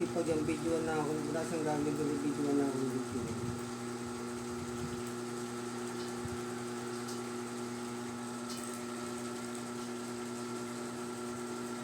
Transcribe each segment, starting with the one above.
Pag yung video na ako, wala siyang gagawin video na ako ng video.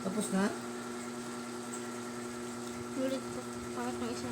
Tapos na? Ulit po. Bakit ng isa?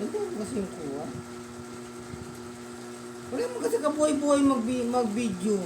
Hindi mo kasi yung kuha. Wala mo kasi kabuhay-buhay mag-video.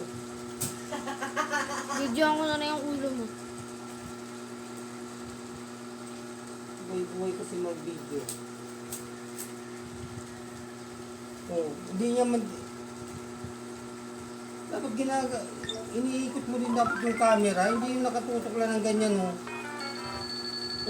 Videoan ko na yung ulo mo. Buhay-buhay kasi mag-video. Oh, hindi niya dapat iniikot mo din dapat yung camera, hindi yung nakatutok lang ng ganyan, oh.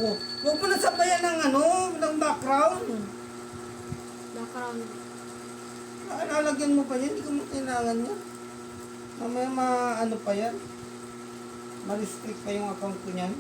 Oh, huwag mo na sabayan ng background. Background. Lalagyan mo pa yan, hindi ko mo kailangan yan. Mamaya pa yan. Ma-restrict pa yung account ko niyan.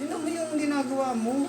Tingnan mo yung ginagawa mo.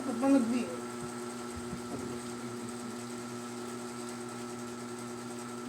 Dapat pa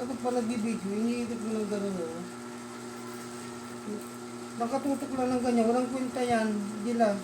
dapat pa nagbibideo, iniikot mo ng gano'n, oh. Nakatutok lang ng ganyan, walang kwenta yan, hindi lang.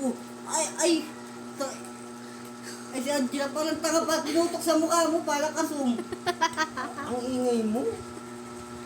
Oh, ay, si Angela parang tanga pa, tinutok sa mukha mo, parang kasum. Ang ingay mo.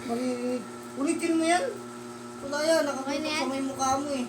Maririnig. Ulitin mo yan. Wala yan, Okay na nakatutok yan? sa may mukha mo eh.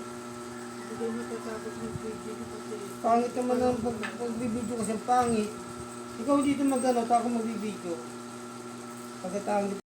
Pangit naman ang pagbibideo kasi pangit. Ikaw dito mag-ano, ako magbibideo. Pagkatangit.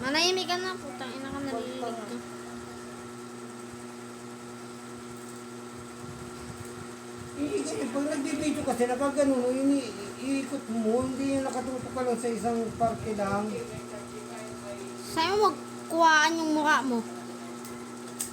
Manahimik ka na. Putang ina ka, nalilig ka. Pag nagbibideo kasi nakagano, iniikot mo, hindi yung nakatutok ka lang sa isang parke lang. Sa'yo mo magkuhaan yung mukha mo.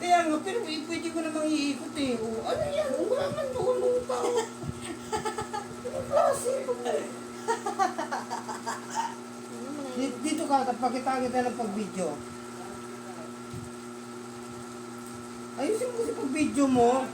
Kaya nga, pero pwede ko namang iikot eh. O, ano yan? Wala man doon ng tao. Anong klase? Dito ka, pakita kita ng pag-video. Ayusin mo kasi pag-video mo.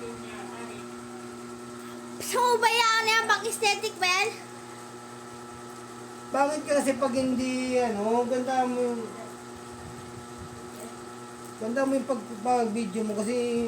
So, bayaan na yan pang aesthetic, Ben? Bakit ka kasi pag hindi, ganda mo yung pag-video mo kasi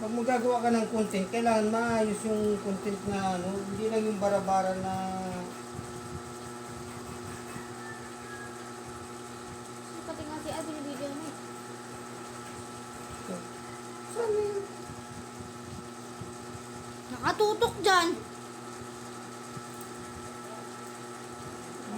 pag magagawa ka ng content, kailangan maayos yung content na hindi lang yung bara-bara na Pati nga si Abby ni video mo eh. saan yun? Nakatutok dyan.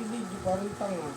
Video parang tanga.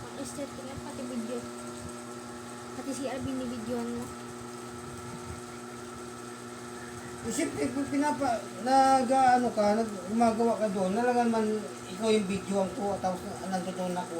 Pang aesthetic yan, pati video. Pati si Abby ni videoan mo. Siyempre, kung gumagawa ka doon, nalangan man ikaw yung videoan ko, tapos nandoon ako.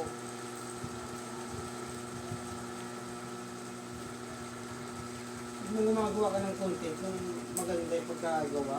Kung gumagawa ka ng content, kung maganda yung pagkagawa,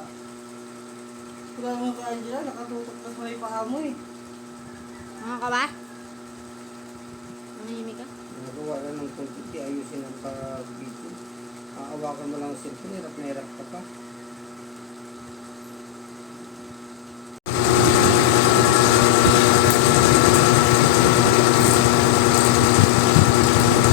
Wala mo ka Angela, nakatutok ka sa may paa mo eh. Mga ka ba? Manahimik ka? nagawa ka ng content, di ayusin ang pag-video. Aawakan mo lang ang cellphone, hirap na hirap ka pa.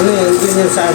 Ano yan? Ganyan sa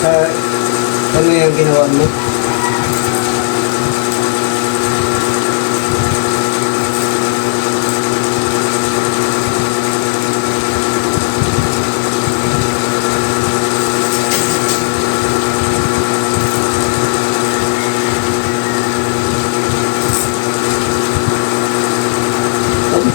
sa ano yung ginawa mo?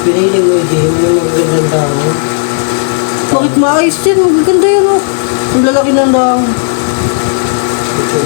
Pinili mo yung magaganda ako. Bakit maayos din? Magaganda yan oh. Ang lalaki ng dahon. Ito,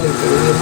ito yun.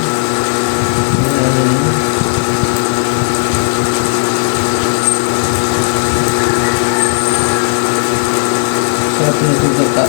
Sarap na ito gata.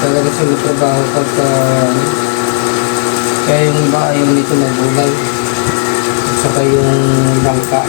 Talaga sa may trabaho pagka kaya yung iba ayaw nito magulang. At saka yung bangka.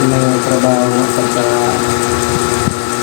Yung may trabaho pagka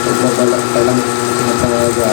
pagbabalak ka lang sa talaga.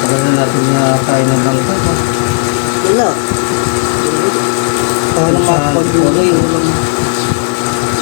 Tagal na natin na kain ng bangka. Wala. Para makapag-ulay.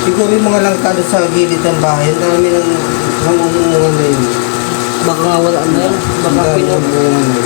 Siguro yung mga langka doon sa gilid ng bahay, ang dami ng namumungan na yun. Baka nga wala na yan. Baka Ang dami pinag... namumungan na yun.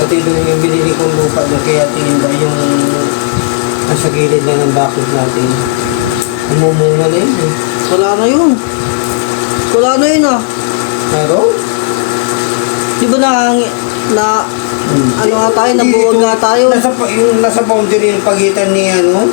Pati doon yung binili kong lupa doon kaya tinda yung nasa gilid na ng bakod natin. Namumunga na yun eh. Wala na yun. Wala na yun ah. Pero? Di ba ano nga tayo, nabuwag nga tayo. Yung nasa boundary yung pagitan ni ano,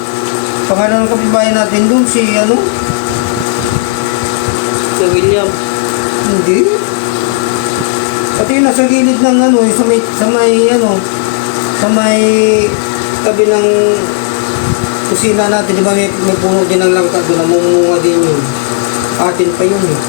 pangalan ng kapibayan natin doon si ano? Si William. Hindi. Pati yung nasa gilid ng ano, yung sa may tabi ng kusina natin, di ba may puno din ng langka doon, namumunga din yun. Atin pa yun eh.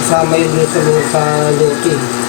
Kasama yun dun sa lote.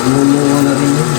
Namumunga na rin yun.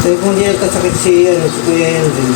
So kung hindi nagkasakit si Kuya yan din,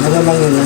malamang yun,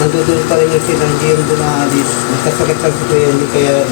nandudul pa rin yung sila, hindi yung doon naalis. Nagkasakit lang si Kuya, hindi kaya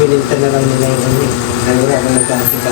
bininta na lang nila yung ano. Kaya wala ka nagkasakit.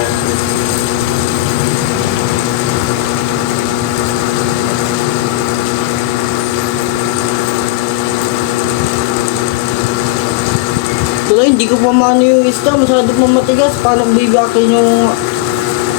Tuloy, hindi ko pa maano yung isda. Masyado pa matigas. Paano bibiyakin yung...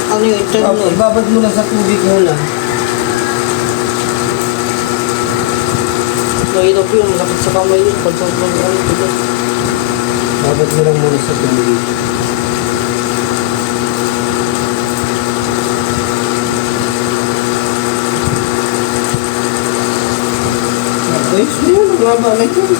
Ano yung tiyan mo? Ibabad mo lang sa tubig muna. Mahirap yun. Malapit sa kamay yun. Pag sobrang ano tigas. Ibabad mo lang muna sa tubig. Ayos na yun, mababa na yun.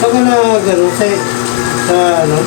Saan ka na gano'n? Sa ano?